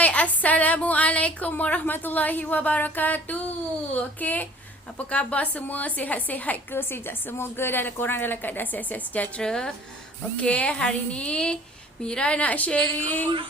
Hai, Assalamualaikum warahmatullahi wabarakatuh. Okey, apa khabar semua? Sihat-sihat ke? Semoga korang dalam keadaan sihat-sihat sejahtera. Okey, hari ni Mira nak sharing.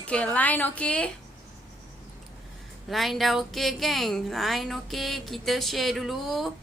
Okey, line okey. Line dah okey, geng. Line okey, kita share dulu.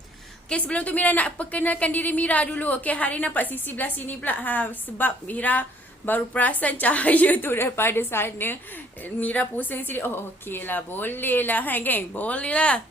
Okey, sebelum tu Mira nak perkenalkan diri Mira dulu. Okey, hari nampak sisi belah sini pula. Sebab Mira baru perasan cahaya tu daripada sana. Mira pusing sini. Oh, okey lah. Boleh lah, geng. Boleh lah.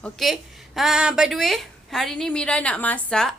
Okey. By the way, hari ni Mira nak masak.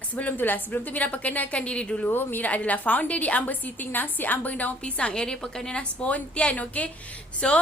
Sebelum tu Mira perkenalkan diri dulu. Mira adalah founder di Amber Sitting Nasi Ambeng Daun Pisang, area Pekanbaran Pontian. Okay, so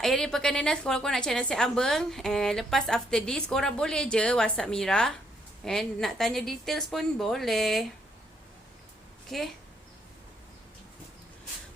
area Pekanbaran, kalau korang nak cari nasi ambeng, lepas after this korang boleh je WhatsApp Mira, nak tanya details pun boleh. Okay.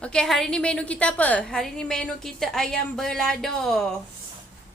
Okay, hari ni menu kita apa? Hari ni menu kita ayam belado.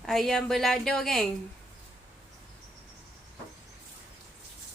Ayam belado, geng.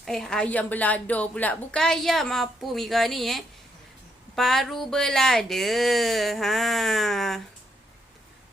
Ayam belado pula. Bukan ayam apa Mira ni, paru belada.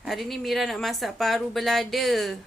Hari ni Mira nak masak paru belada.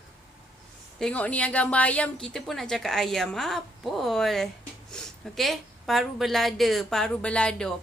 Tengok ni yang gambar ayam, kita pun nak cakap ayam. Apa? Okay, paru belada, paru belado.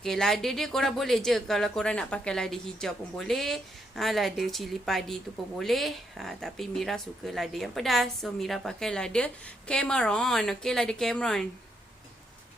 Okay, lada dia korang boleh je. Kalau korang nak pakai lada hijau pun boleh. Lada cili padi tu pun boleh. Tapi Mira suka lada yang pedas. So Mira pakai lada Cameron. Okay, lada Cameron.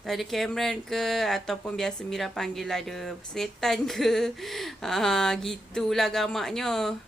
Lada Cameron ke, ataupun biasa Mira panggil lada setan ke. Gitulah gamaknya.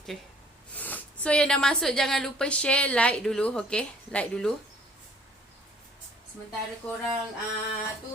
Okay. So yang dah masuk jangan lupa share, like dulu. Okay, like dulu. Sementara korang tu.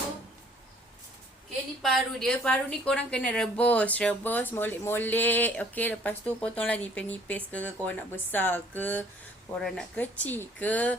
Okay, ni paru dia. Paru ni korang kena rebus. Rebus, molek-molek. Okay, lepas tu potonglah nipis-nipis ke. Korang nak besar ke, korang nak kecil ke,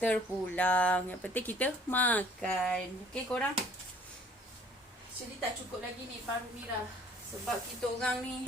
terpulang. Yang penting kita makan. Okay, korang. Actually tak cukup lagi ni paru Mira. Sebab kita orang ni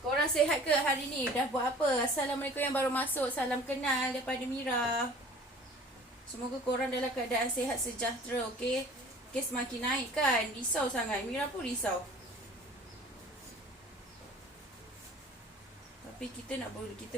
Korang sihat ke hari ni? Dah buat apa? Assalamualaikum yang baru masuk. Salam kenal daripada Mira. Semoga korang dalam keadaan sihat sejahtera, okey? Kes makin naik kan? Risau sangat. Mira pun risau. Tapi kita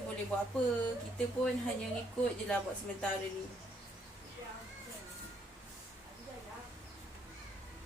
boleh buat apa? Kita pun hanya ikut je lah buat sementara ni.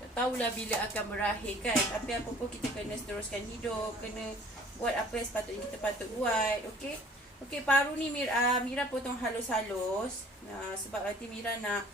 Tak tahulah bila akan berakhir kan? Tapi apa pun kita kena teruskan hidup. Kena buat apa yang sepatutnya kita patut buat. Okey. Okey, paru ni Mira potong halus-halus. Sebab nanti Mira nak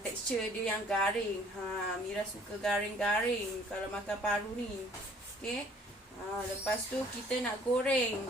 tekstur dia yang garing. Mira suka garing-garing kalau makan paru ni. Okey. Lepas tu kita nak goreng.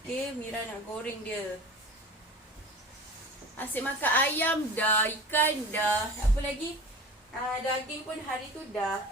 Okey, Mira nak goreng dia. Asyik makan ayam dah, ikan dah. Apa lagi? Daging pun hari tu dah.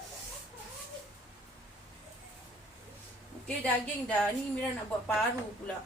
Okay, daging dah. Ni Mira nak buat paru pula.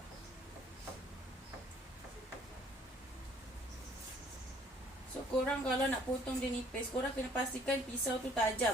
So, korang kalau nak potong dia nipis, korang kena pastikan pisau tu tajam.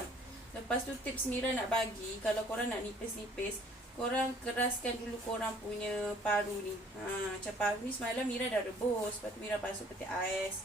Lepas tu tips Mira nak bagi, kalau korang nak nipis-nipis, korang keraskan dulu korang punya paru ni. Macam paru ni semalam Mira dah rebus. Lepas tu Mira basuh peti ais.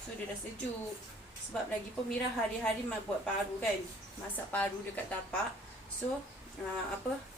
So, dia dah sejuk. Sebab lagi pun Mira hari-hari buat paru kan. Masak paru dekat tapak. So,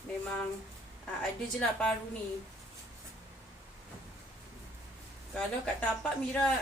memang ada je lah paru ni. Kalau kat tapak Mira,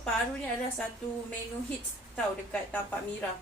paru ni adalah satu menu hits tau dekat tapak Mira.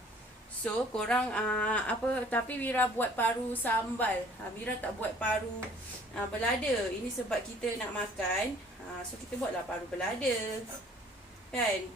So korang tapi Mira buat paru sambal. Mira tak buat paru belada. Ini sebab kita nak makan. So kita buatlah paru belada. Kan?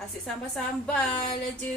Asyik sambal-sambal aja.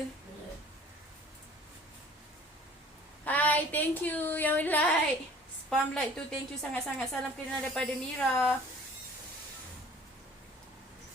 Hai, thank you yang like. Spam like tu, thank you sangat-sangat. Salam kenal daripada Mira.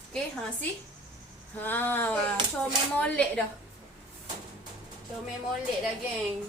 Okay, see? Comel molek dah. Comel molek dah, geng.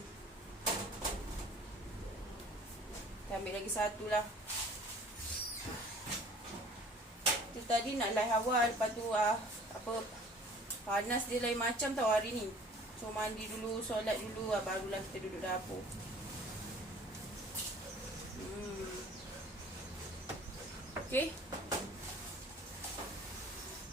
Kita ambil lagi satu lah. Tu tadi nak live awal. Lepas tu, panas dia lain macam tau hari ni. So mandi dulu, solat dulu, barulah kita duduk dapur. Okey.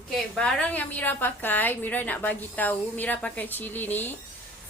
Okey, barang yang Mira pakai, Mira nak bagi tahu, Mira pakai cili ni,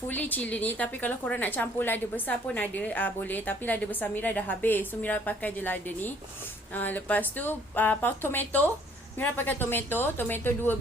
fully cili ni, tapi kalau korang nak campur lada besar pun ada, boleh, tapi lada besar Mira dah habis. So Mira pakai je lada ni. Lepas tu tomato, Mira pakai tomato 2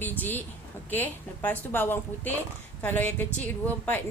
biji. Okey, lepas tu bawang putih, kalau yang kecil 2 4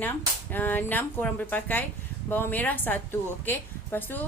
6 korang boleh pakai. Bawang merah 1, okey. Lepas tu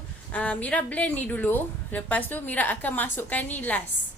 Mira blend ni dulu, lepas tu Mira akan masukkan ni last.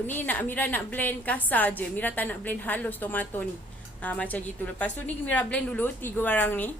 Ni Mira nak blend kasar je. Mira tak nak blend halus tomato ni. Macam gitu. Lepas tu ni Mira blend dulu 3 barang ni.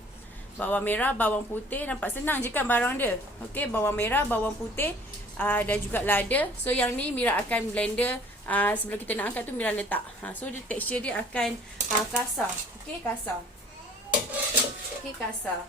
Bawang merah, bawang putih. Nampak senang je kan barang dia. Okey, bawang merah, bawang putih, dan juga lada. So yang ni Mira akan blender. Sebelum kita nak angkat tu Mira letak. So dia tekstur dia akan kasar. Okey, kasar. Okey, kasar.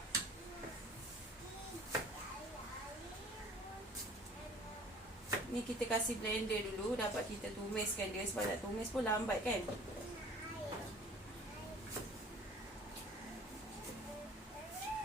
Ni kita kasih blender dulu. Dapat kita tumiskan dia. Sebab nak tumis pun lambat kan.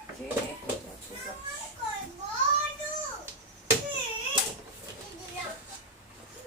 Okay.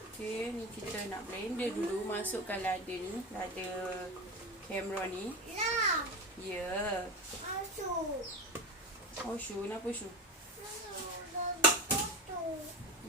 Okay, ni kita nak blender dulu. Masukkan lada ni. Lada Cameron ni. Ya. Oh, Shu. Kenapa Shu?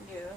Ya.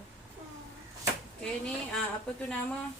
Okay, ni apa tu nama?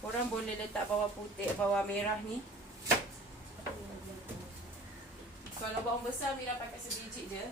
Korang boleh letak bawang putih, bawang merah ni. Kalau bawang besar Mira pakai sebiji je.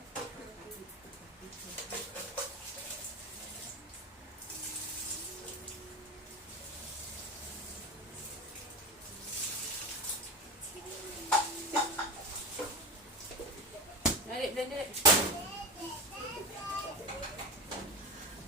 Narik blender.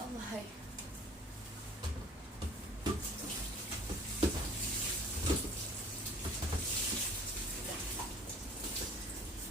Allah hai.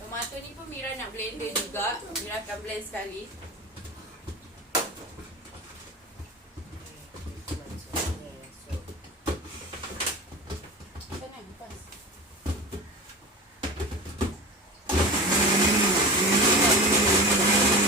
Tomato ni pun Mira nak blender juga. Mira akan blend sekali.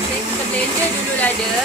Okay, kita blender dulu lada.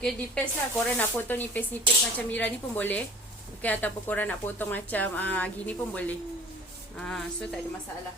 Okay, depends lah. Korang nak potong nipis-nipis macam Mira ni pun boleh. Okay, ataupun korang nak potong macam gini pun boleh. So tak ada masalah.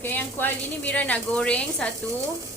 Okay, yang kuali ni Mira nak goreng satu.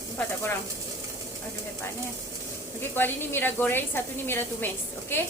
Nampak tak korang? Aduh, panas. Okay, kuali ni Mira goreng, satu ni Mira tumis. Okay?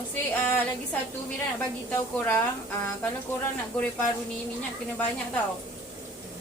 Okay, lagi satu Mira nak bagi tahu korang, kalau korang nak goreng paru ni, minyak kena banyak tau.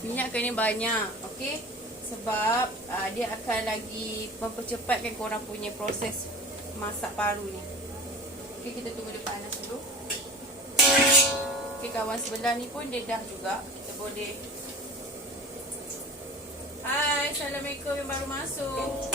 Minyak kena banyak. Okay? Sebab dia akan lagi mempercepatkan korang punya proses masak paru ni. Okay, kita tunggu dia panas dulu. Okay, kawan sebelah ni pun dia dah juga. Kita boleh. Hai, Assalamualaikum yang baru masuk.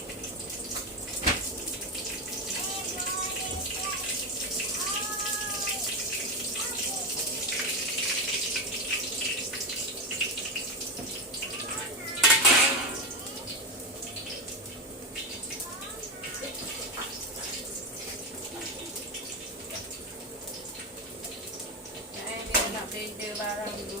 Blender barang dulu.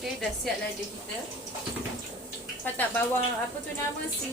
Okay, dah siap lah dia kita. Patut bawang apa tu nama si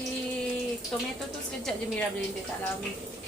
tomato tu sekejap je Mira blender, tak lama.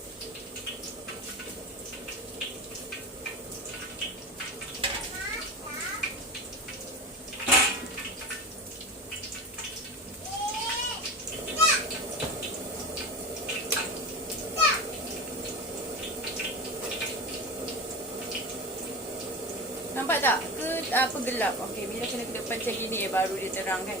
Nampak tak? Ke apa gelap? Okey, Mira kena ke depan macam gini baru dia terang kan.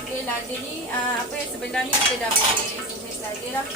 Okey, lada ni apa yang sebelah ni kita dah boleh tumis lagi lah.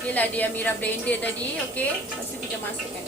Okey, lada yang Mira blender tadi, okey. Lepas tu kita masukkan.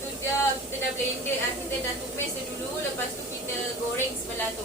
Tu je kita dah blender, kita dah tumis dia dulu, lepas tu kita goreng sebelah tu.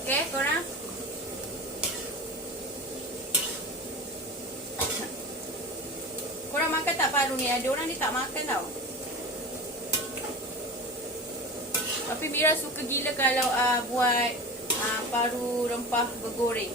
Okey korang. Korang makan tak paru ni? Ada orang ni tak makan tau. Tapi Mira suka gila kalau buat paru rempah bergoreng.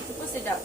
Itu pun sedap.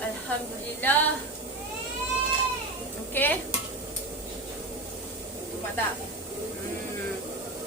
Alhamdulillah. Okey. Nampak tak?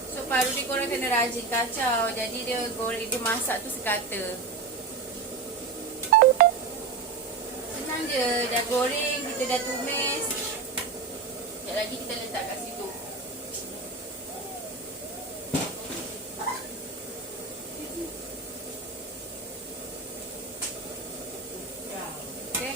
So paru ni korang kena rajin kacau. Jadi dia goreng, dia masak tu sekata. Senang je. Dah goreng, kita dah tumis. Sekejap lagi kita letak kat situ.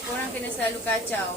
Korang kena selalu kacau.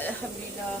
Alhamdulillah.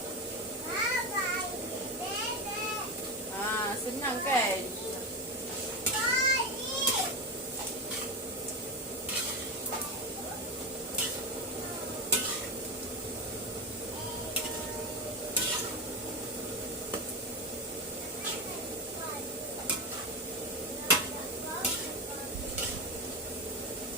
Senang kan?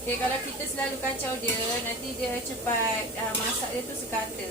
Okay, kalau kita selalu kacau dia, nanti dia cepat masak dia tu sekata.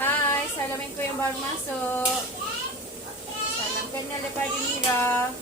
Hai, Assalamualaikum yang baru masuk. Kenal daripada Mira.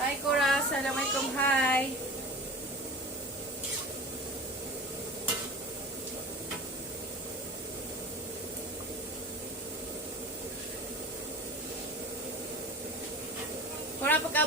Hai Cora, Assalamualaikum, hai.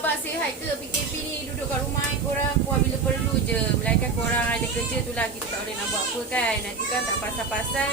khabar sihat ke PKP ni? Duduk kat rumah ni korang kuat bila perlu je. Melainkan korang ada kerja tu lah, kita tak boleh nak buat apa kan. Nanti kan tak pasal-pasal.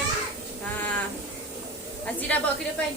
Azira bawa ke depan.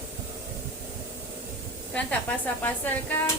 Kan tak pasal-pasal kan.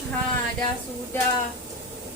Dah sudah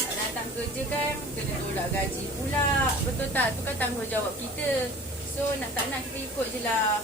datang kerja kan, kena tolak gaji pula. Betul tak? Tu kan tanggungjawab kita. So nak tak nak kita ikut je lah.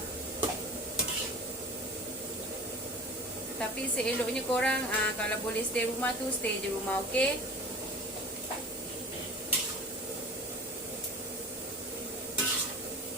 Tapi seeloknya korang kalau boleh stay rumah tu, stay je rumah, okey?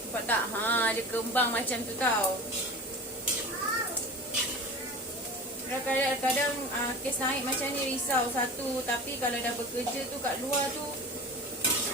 Nampak tak? Dia kembang macam tu tau. Kadang-kadang kes naik macam ni risau satu. Tapi kalau dah bekerja tu kat luar tu,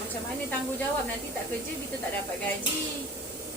macam mana tanggungjawab? Nanti tak kerja, kita tak dapat gaji.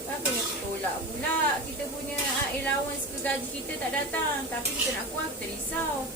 Kena tolak pula kita punya allowance ke gaji kita tak datang. Tapi kita nak kuat, kita risau.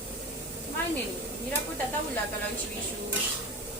Mana ni? Mira pun tak tahulah kalau isu-isu.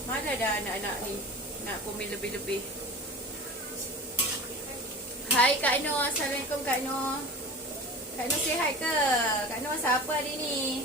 Mana dah anak-anak ni nak komen lebih-lebih. Hai Kak Noh. Assalamualaikum Kak Noh. Kak Noh sihat ke? Kak Noh siapa hari ni?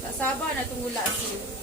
Tak sabar nak tunggu laksa.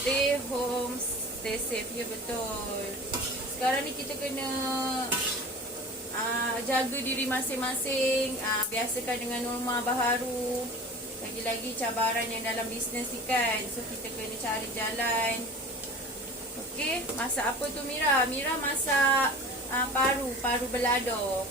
Stay home, stay safe. Ya betul. Sekarang ni kita kena jaga diri masing-masing. Biasakan dengan norma baharu. Lagi-lagi cabaran yang dalam bisnes ni kan. So kita kena cari jalan. Okey, masak apa tu Mira? Mira masak paru belado.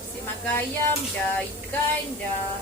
Asyik makan ayam dah, ikan dah.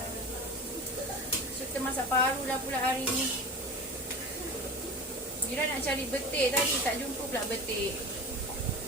So kita masak paru lah pula hari ni. Mira nak cari betik tadi, tak jumpa pula betik.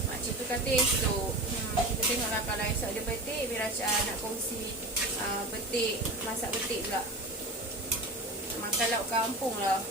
Makcik tu kata esok. Kita tengoklah kalau esok ada betik, Mira nak kongsi betik, masak betik pula. Makan lauk kampung lah.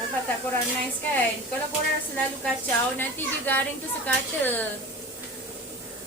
Nampak tak korang nice kan? Kalau korang selalu kacau, nanti dia garing tu sekata.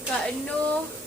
Kak Noh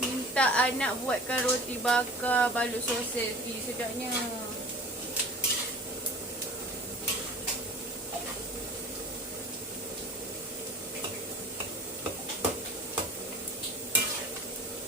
minta anak buatkan roti bakar balut sosis. Sedapnya.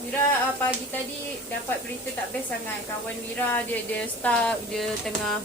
Mira pagi tadi dapat berita tak best sangat. Kawan Mira dia stuck, dia tengah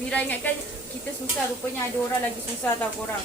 Mira ingatkan kita susah, rupanya ada orang lagi susah tau korang.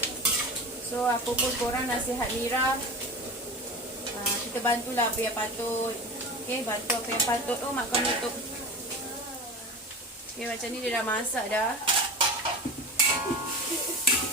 So apa pun korang nasihat Mira, kita bantulah apa yang patut. Okay, bantu apa yang patut. Oh, mak kau tutup. Okay, macam ni dia dah masak dah.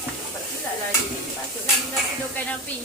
Nampak pula lah dia. Patutlah Mira sedurkan api.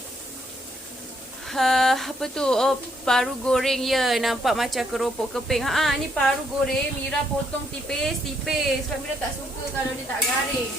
Apa tu? Oh, paru goreng ya. Nampak macam keropok keping. Ni paru goreng. Mira potong tipis-tipis. Sebab Mira tak suka kalau dia tak garing.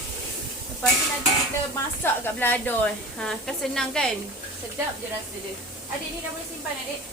Lepas tu nanti kita masak kat belado. Kan senang kan? Sedap je rasa dia. Adik ni dah boleh simpan adik.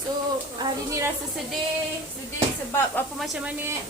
So hari ni rasa sedih. Sedih sebab apa macam mana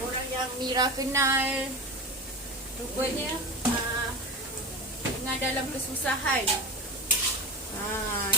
orang yang Mira kenal rupanya tengah dalam kesusahan.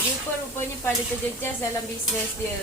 Dia pun rupanya pada terjejas dalam bisnes dia.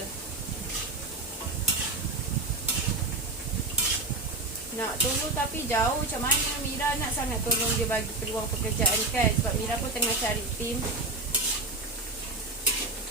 Nak tolong tapi jauh. Macam mana Mira nak sangat tolong dia bagi peluang pekerjaan kan. Sebab Mira pun tengah cari tim.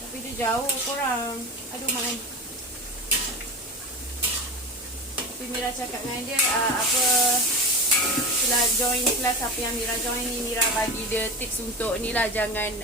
Tapi dia jauh korang. Aduh mak. Tapi Mira cakap dengan dia setelah join kelas apa yang Mira join ni, Mira bagi dia tips untuk ni lah, jangan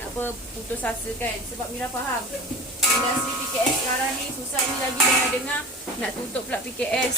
putus asa kan. Sebab Mira faham industri PKS sekarang ni susah ni, lagi dengar-dengar nak tutup pula PKS.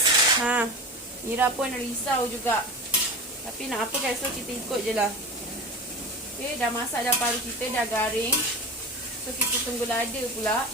Mira pun risau juga. Tapi nak apa kan, so kita ikut je lah. Okay, dah masak dah paru kita, dah garing. So kita tunggu lada pula.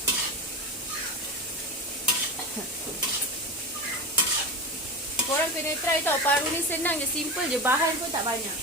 Korang kena try tau, paru ni senang je, simple je, bahan pun tak banyak.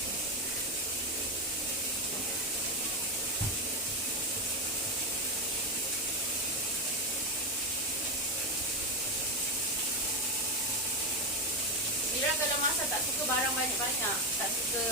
Mira kalau masak tak suka barang banyak-banyak. Tak suka.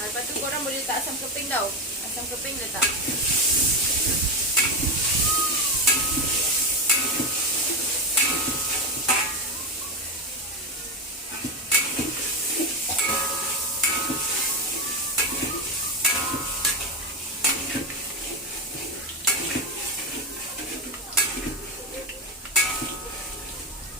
Lepas tu korang boleh letak asam keping tau. Asam keping letak.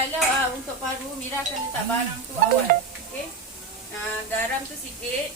kalau untuk paru, Mira akan letak barang tu awal. Okey. Garam tu sikit.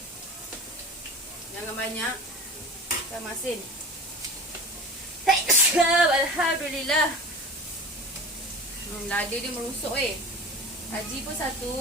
Jangan banyak. Kita masin. Alhamdulillah. Lada dia merusuk Haji pun satu.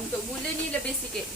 Untuk gula ni lebih sikit.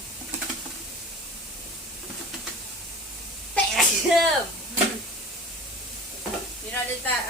Mira letak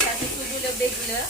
satu sudu lebih gula.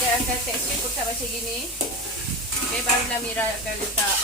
Dia akan tekstur pekat macam gini. Okay, barulah Mira akan letak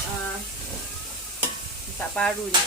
paru ni.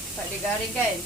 Nampak dia garing kan?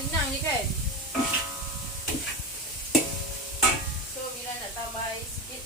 Senang je kan? So Mira nak tambah air sikit.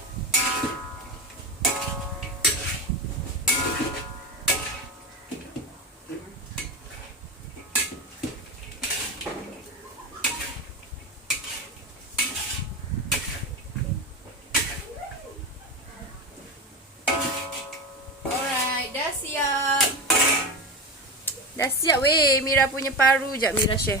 Dah siap weh Mira punya paru. Sekejap Mira share.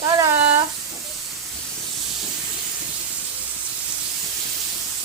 Tada.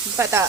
Nampak tak?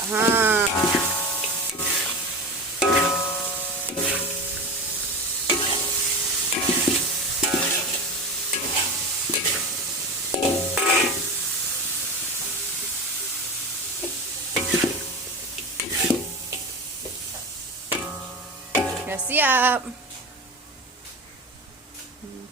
Dah siap.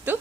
Tu.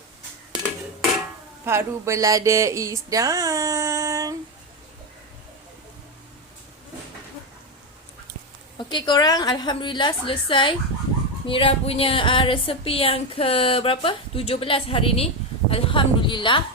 Paru belada is done. Okey korang, alhamdulillah selesai Mira punya resepi yang ke berapa? 17 hari ni. Alhamdulillah.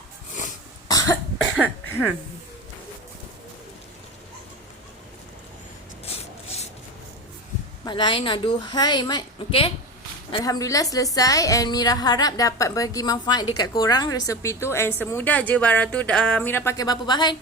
Mak lain aduhai mat. Okey. Alhamdulillah selesai and Mira harap dapat bagi manfaat dekat korang resepi tu, and semudah je barang tu. Mira pakai berapa bahan?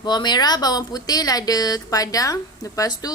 Bawang merah, bawang putih, lada padang. Lepas tu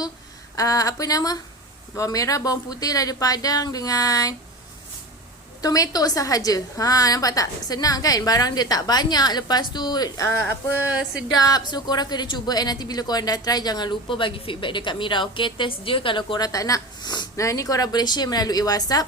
bawang merah, bawang putih, lada padang dengan tomato sahaja. Nampak tak? Senang kan? Barang dia tak banyak. Lepas tu sedap. So korang kena cuba, and nanti bila korang dah try jangan lupa bagi feedback dekat Mira. Okay, test je. Kalau korang tak nak, ni korang boleh share melalui WhatsApp.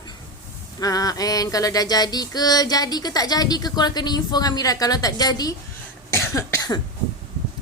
And kalau dah jadi ke tak jadi ke, korang kena info dengan Mira. Kalau tak jadi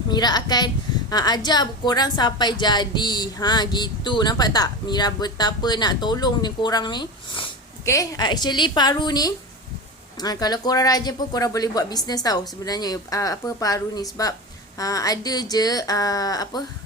Mira akan ajar korang sampai jadi. Gitu. Nampak tak? Mira betapa nak tolong ni korang ni. Okay, actually paru ni kalau korang rajin pun korang boleh buat bisnes tau sebenarnya. Paru ni sebab ada je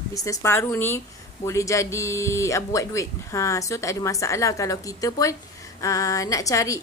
bisnes paru ni boleh jadi buat duit. So tak ada masalah kalau kita pun nak cari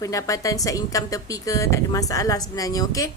pendapatan side income tepi ke, tak ada masalah sebenarnya. Okay,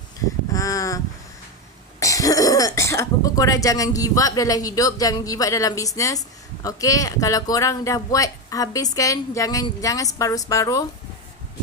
apa-apa korang jangan give up dalam hidup, jangan give up dalam bisnes. Okay, kalau korang dah buat, habiskan, jangan separuh-separuh.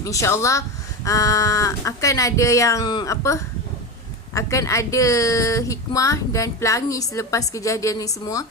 InsyaAllah akan ada yang akan ada hikmah dan pelangi selepas kejadian ni semua.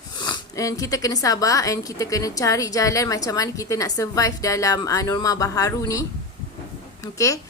And kita kena sabar, and kita kena cari jalan macam mana kita nak survive dalam norma baharu ni. Okay,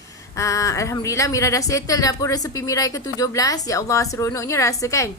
Alhamdulillah Mira dah settle dapur resepi Mira yang ke-17. Ya Allah, seronoknya rasa kan.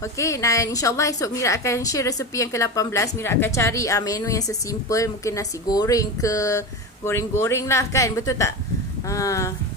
Okay, dan insyaAllah esok Mira akan share resepi yang ke-18. Mira akan cari menu yang sesimple, mungkin nasi goreng ke, goreng-goreng lah kan, betul tak?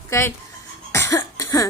Kan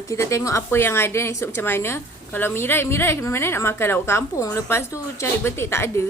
kita tengok apa yang ada esok macam mana. Kalau Mira macam mana nak makan lauk kampung, lepas tu cari betik tak ada.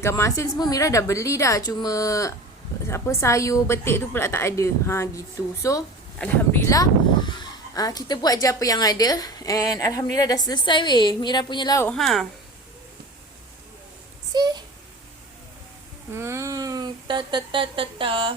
Ikan masin semua Mira dah beli dah, cuma sayur betik tu pula tak ada. Gitu. So Alhamdulillah, kita buat je apa yang ada. And Alhamdulillah dah selesai weh Mira punya lauk. See? Ta.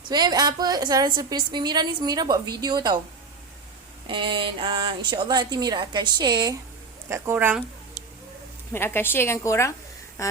Sebenarnya resepi Mira ni Mira buat video tau. And insyaAllah nanti Mira akan share kat korang. Mira akan share dengan korang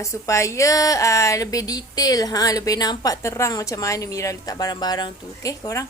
supaya lebih detail, lebih nampak terang macam mana Mira letak barang-barang tu. Okay korang,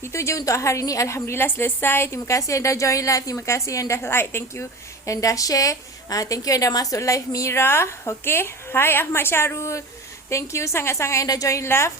itu je untuk hari ni. Alhamdulillah selesai. Terima kasih yang dah join live, terima kasih yang dah like, thank you yang dah share, thank you yang dah masuk live Mira. Okay, hai Ahmad Syarul, thank you sangat-sangat yang dah join live.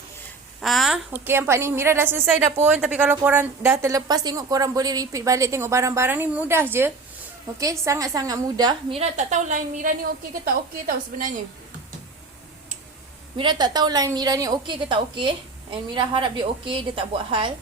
Okay, nampak ni Mira dah selesai dah pun. Tapi kalau korang dah terlepas tengok, korang boleh repeat balik tengok barang-barang ni, mudah je. Okay, sangat-sangat mudah. Mira tak tahu line Mira ni okey ke tak okey tau sebenarnya. Mira tak tahu line Mira ni okey ke tak okey. And Mira harap dia okey, dia tak buat hal.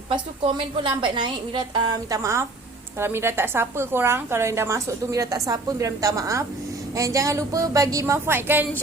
Lepas tu komen pun lambat naik. Mira minta maaf kalau Mira tak sapa korang. Kalau yang dah masuk tu Mira tak sapa, Mira minta maaf. And jangan lupa bagi manfaatkan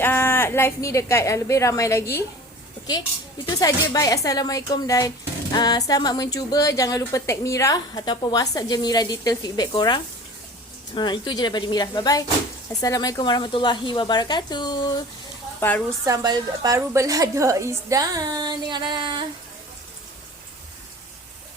live ni dekat lebih ramai lagi. Okay, itu saja. Bye, Assalamualaikum dan selamat mencuba. Jangan lupa tag Mira ataupun WhatsApp je Mira detail feedback korang. Itu je daripada Mira. Bye bye. Assalamualaikum warahmatullahi wabarakatuh. Paru balado is done. Tengok dah.